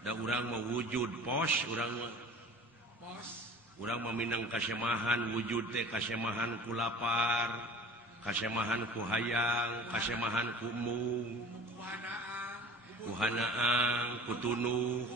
da urang mewujud pos urang meminang kasemahan wujud teh kasemahan ku lapar kasemahan ku hayang kasemahan ku mung ku hanaang ku tunuh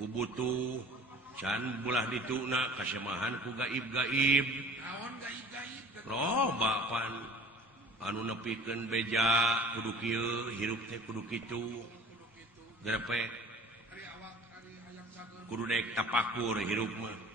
ku butuh can bulah dituna kasemahan ku gaib-gaib loba pan anu nepikeun beja kudu kieu hirup teh kudu kitu grepek kudu daek tapakur hirup mah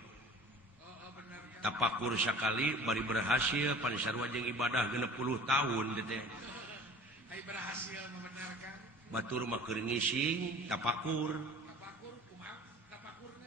tapakur sakali bari berhasil pan sarua jeung ibadah 60 tahun teh berhasil membenarkan batur mah keur ngising tapakur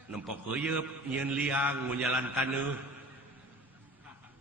nempok heuyeub nyieun liang ngunyalan taneuh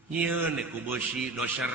nyieun ku beusi doser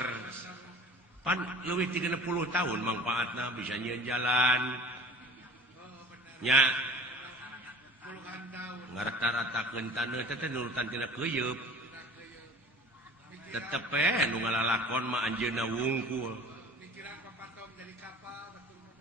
pan leuwih ti 60 tahun mangpaatna bisa nyieun jalan nya ngarata-ratakeun taneuh teh nurutan tina heuyeub tetep nu ngalalakon mah anjeunna wungkul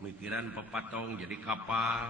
mikiran papatong jadi kapal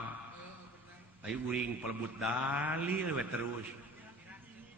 ayo uring pelebut dalil we terus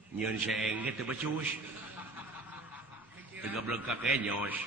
nyieun seeng ge teu becus teu gablekak nyos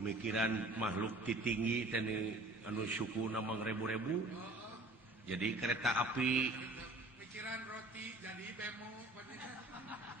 mikiran makhluk titinggi teh anu sukuna mangrebu-rebu jadi kereta api mikiran roti jadi bemo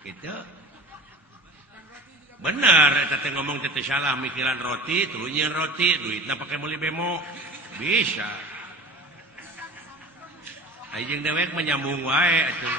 gitu benar eta teh ngomong teh salah mikiran roti tuluy nyieun roti duitna pake meuli bemo bisa aya jeung dewek menyambung wae atuh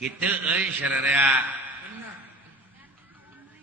kitu euy sararea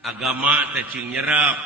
agama teh cing nyerep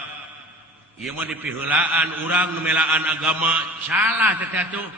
ieu mah dipiheulaan urang nu melaan agama salah teh atuh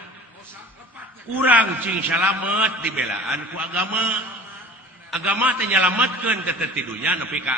urang cing salamet dibelaan ku agama teh nyalametkeun teh ti dunya nepi ka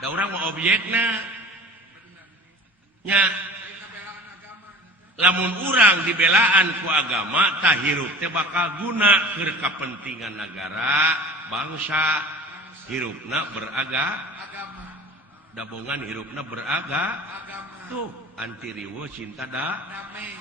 da urang mah objekna nya lamun urang dibelaan ku agama tah hirup teh bakal guna keur kapentingan nagara bangsa hirupna beragama dabongan hirupna beragama tuh anti riweuh cinta damai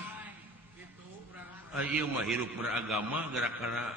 ieu mah hirup beragama gara-gara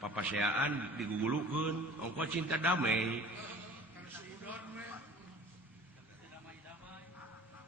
papaseaan digugulukeun ongko cinta damai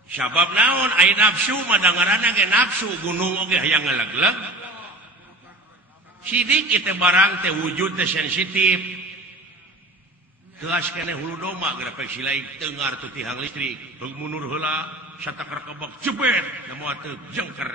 sabab naon aya nafsu madangarana ge nafsu gunung oge hayang ngalegleg sidik teh barang teh wujud teh sensitif teas keneh hulu doma grepek silai teungar tu tihang listrik mundur heula satakar kebak jebet da moal teu jengker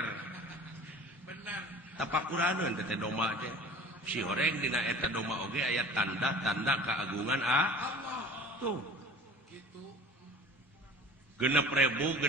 benar tapakuraneun teh doma teh si horeng dina eta doma oge aya tanda-tanda keagungan Allah tuh 6.600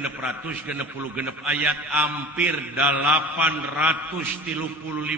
ayat hampir 835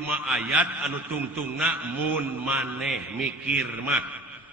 ayat anu tungtungna mun maneh mikir mah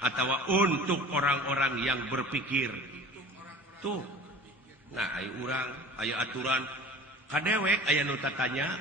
atawa untuk orang-orang yang berpikir tuh nah aya urang aya aturan kadewek aya nu tatanya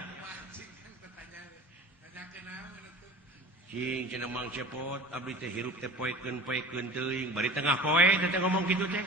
cing cenah mang cepot abdi teh hirup teh poekeun teuing bari tengah poe teh ngomong kitu teh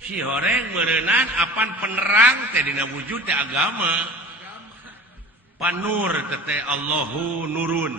si horeng meureunnan apan penerang teh dina wujud teh agama panur teh Allahu nurun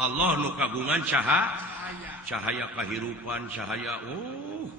Allah nu kagungan cahaya kahirupan cahaya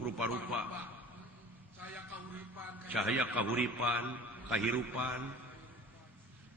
rupa-rupa cahaya kahuripan kahirupan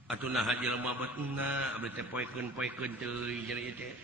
atuh naha jelema betna abdi teh poekeun teuing jadi teh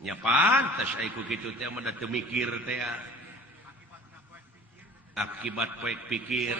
nya pantes aya ku kitu teh mah da teu mikir teh akibat poek pikir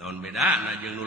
naon bedana jeung nu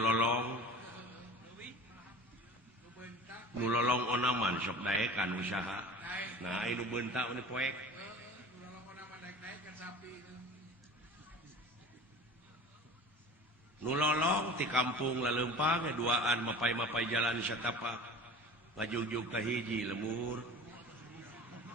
lolong onaman sok daekan usaha nah anu beunta nu poek nu lolong ti kampung laleumpang duaan mapai-mapai jalan satapak ngajugjug ka hiji lemur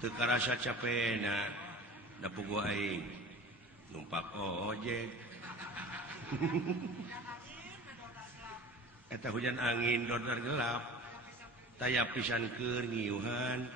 teu karasa capena da puguh aing numpak ojek eta hujan angin dodar gelap taya pisan keur ngiuhan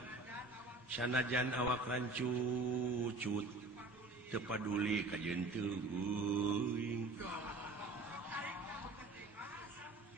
sanajan awak rancucut teu paduli ka jeunteung euy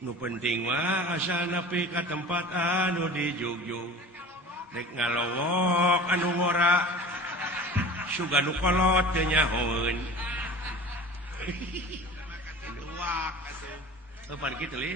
nu penting mah asal nepi ka tempat anu dijugjug dek ngalowok anu ngora suga nu kolot teu nyahoeun luak atuh teupan kitu li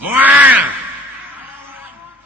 moal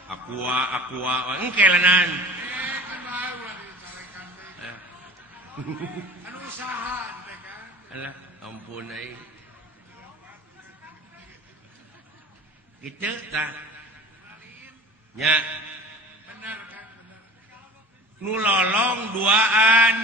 aqua engke lenan anu usaha mereka alah ampun ai kitu tah nya benar kan benar nu lolong duaan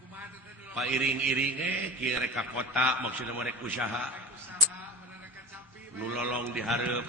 kumaha teh dulu pairing-iring kieu rek ka kota maksudna mah rek usaha usaha benar kan sapi nu lolong dihareup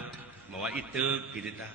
mawa iteuk kitu tah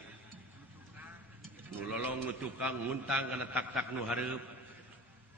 nu lolong nu tukang nguntang kana tak-tak nu hareup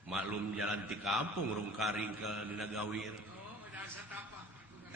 maklum jalan ti kampung rungkaring ke dina gawir oh udah satapa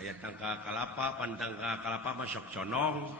aya tangka kalapa pantangka kalapa mah sok conong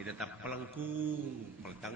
kita tak pelengkung pelentang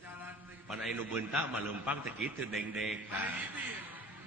jalan pan aya nu beuntak mah leumpang teh kitu dengdek tah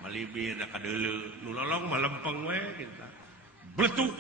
malibir da kadeuleu nu lolong mah lempeng we kitu tah bletuk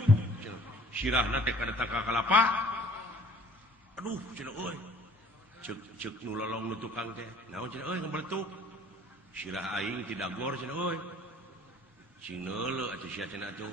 sirahna teh kana tangka kalapa aduh cenah euy ceuk nu lolong nu tukang teh naon cenah euy ngabeletuk sirah aing tidak gor cenah euy sing neuleuh atuh sia cenah atuh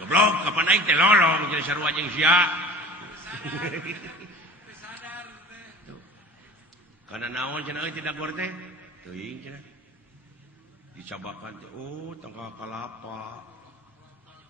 goblok kapan aing teh lolong jeung sarua jeung sia sadar teh kana naon cenah euy tidak gor teh teuing cenah dicabakan teh oh tangka kalapa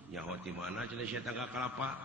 nyaho ti mana cenah sia tangka kalapa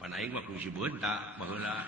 pan aing mah kungsi beuntak baheula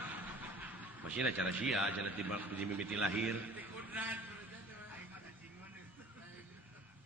masihna cara sia cenah ti mimiti lahir tikudrat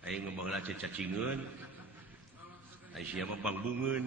aing baheula cacingeun ai sia mah bangbungeun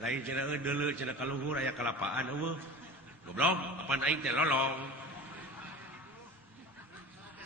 lain cenah deuleu cenah kaluhur aya kalapaan eueuh goblok apan aing teh lolong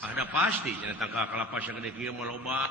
ada pasti cenah tangka kalapa sagede kieu mah loba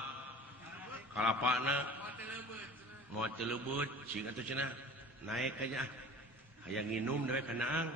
kalapana moal teu leubeut sing atuh cenah naek aja hayang nginum dewe ka naang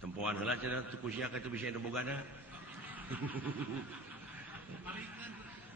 tempoan heula cenah teu kusia ka teu bisa anu bogana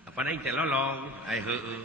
apa naik teh lolong ai heueuh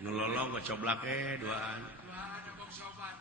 nu lolong mah coblake duaan ada box obat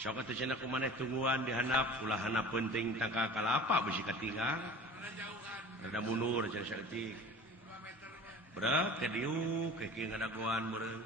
sok atuh cenah kumaneh tungguan dihandap ulah handap penting tangka kalapa bisi katinggal ada jauhan rada mundur cenah saeutik 2 meter mah berat ke diuk ke kieu ngadagoan meureun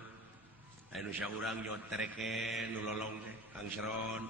anu saurang nyotreke nu lolong teh angseron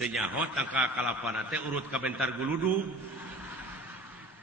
teu nyaho tangka kalapana teh urut ka bentar guludug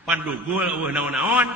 pandugul eueuh naon-naon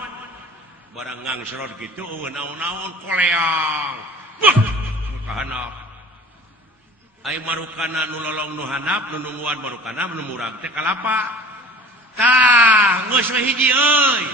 barang ngangseron kitu eueuh naon-naon koleang ka handap ai marukana nu lolong nu handap nu nungguan marukana nu murag teh kalapa tah geus we hiji euy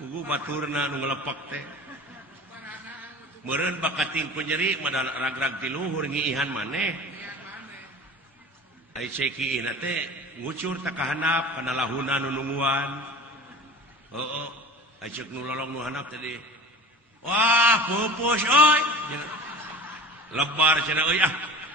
Ugu baturna nu ngelepek teh. Meureun bakat tingku nyeri mah ragrag ti luhur ngiihan maneh. Ai ceki ieu teh ngucur ta ka handap kana lahuna nu nungguan. Heueuh, ai ceuk nu lolong nu handap tadi. Wah, pupus euy. Lebar cenah euy ah.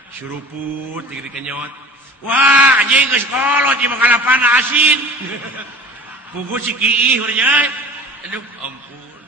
Suruput tinggi kenyot. Wah, anjing geus kolot ieu mah kalapana asin. Pugu si kiih urang. Aduh, ampun.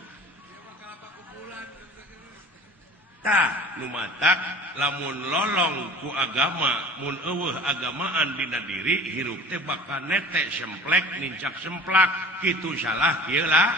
Tah, nu matak lamun lolong ku agama, mun eueuh agamaan dina diri hirup teh bakal nete semplek nincak semplak kitu salah kieu lah.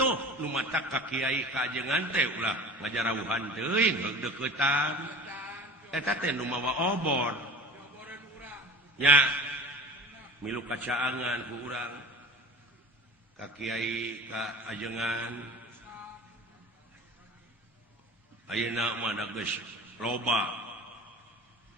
Tuh, nu matak ka kiai ka ajengan teh ulah ngajarawuhan teuing deukeutan. Eta teh nu mawa obor. Nya milu kacaangan ku urang. Ka kiai ka ajengan ayeuna mah da geus loba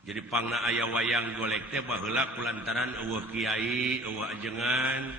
jadi pangna aya wayang golek teh baheula kulantaran eueuh kiai eueuh ajengan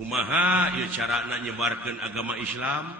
kumaha ieu carana nyebarkeun agama Islam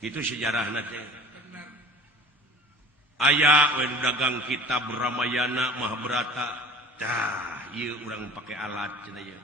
itu sejarahna teh aya we dagang kitab Ramayana Mahabharata tah ieu urang pake alat cenah ieu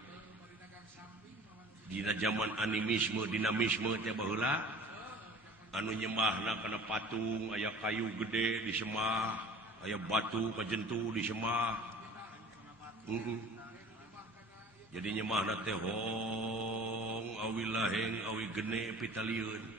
dina zaman animisme dinamisme teh baheula anu nyembahna kana patung aya kayu gede disembah aya batu kajentu disembah jadi nyembahna teh hong awi laheng awi gene pitalieun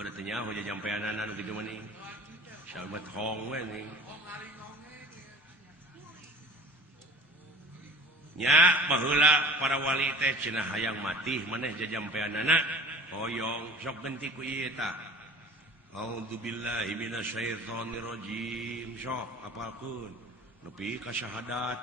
udah tanya ho jampeanan anu kitu mah ning sahabat hong we ning nya baheula para wali teh cenah hayang mati maneh jajampeanana hoyong sok genti ku ieu tah a'udzubillahi minasyaitonir rajim sok apalkeun nepi ka syahadat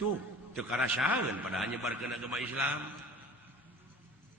tuh teu karasaeun padahal nyebarkeun agama Islam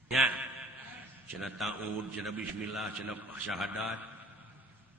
nya cenah taud cenah bismillah cenah syahadat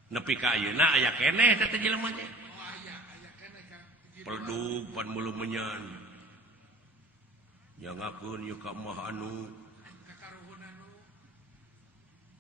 nepi ka ayeuna aya keneh teh jelema teh pelduk pan meuleuh menyan jangakeun ieu ka mah anu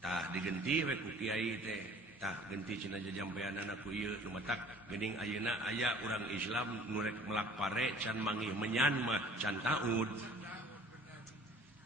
tah digenti we ku kiai teh tah genti cenah jajampeanana ku ieu nu matak geuning ayeuna aya urang Islam nu rek melak pare can mangih menyan mah can taud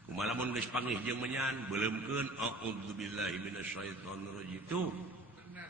kumaha lamun geus panggih jeung menyan beuleumkeun a'udzubillahi minasyaitonir rajim tuh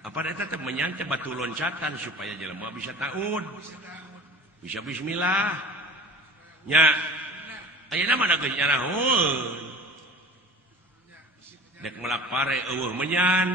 apa eta teh menyan teh batu loncatan supaya jelema bisa taud bisa bismillah nya ayeuna mah geus nyarahun dek melak pare eueuh menyan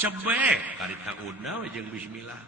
cebek kari taudna we jeung bismillah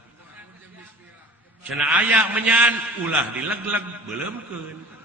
cenah aya menyan ulah dilegleg beuleumkeun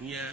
nya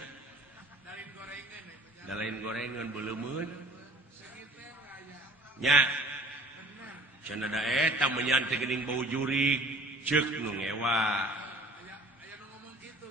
dalain gorengan beuleumeun nya cenah da eta menyan teh geuning bau jurig ceuk nu ngewa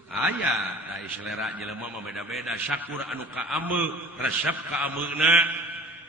aya da selera jelema mah beda-beda syakur anu ka ameu resep ka ameuna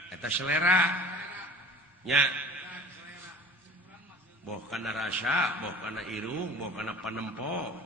eta selera nya boh kana rasa boh kana irung boh kana panempo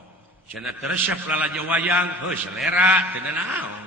cenah resep lalajo wayang heuh selera teu naon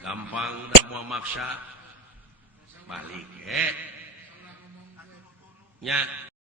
gampang da moal maksa balik nya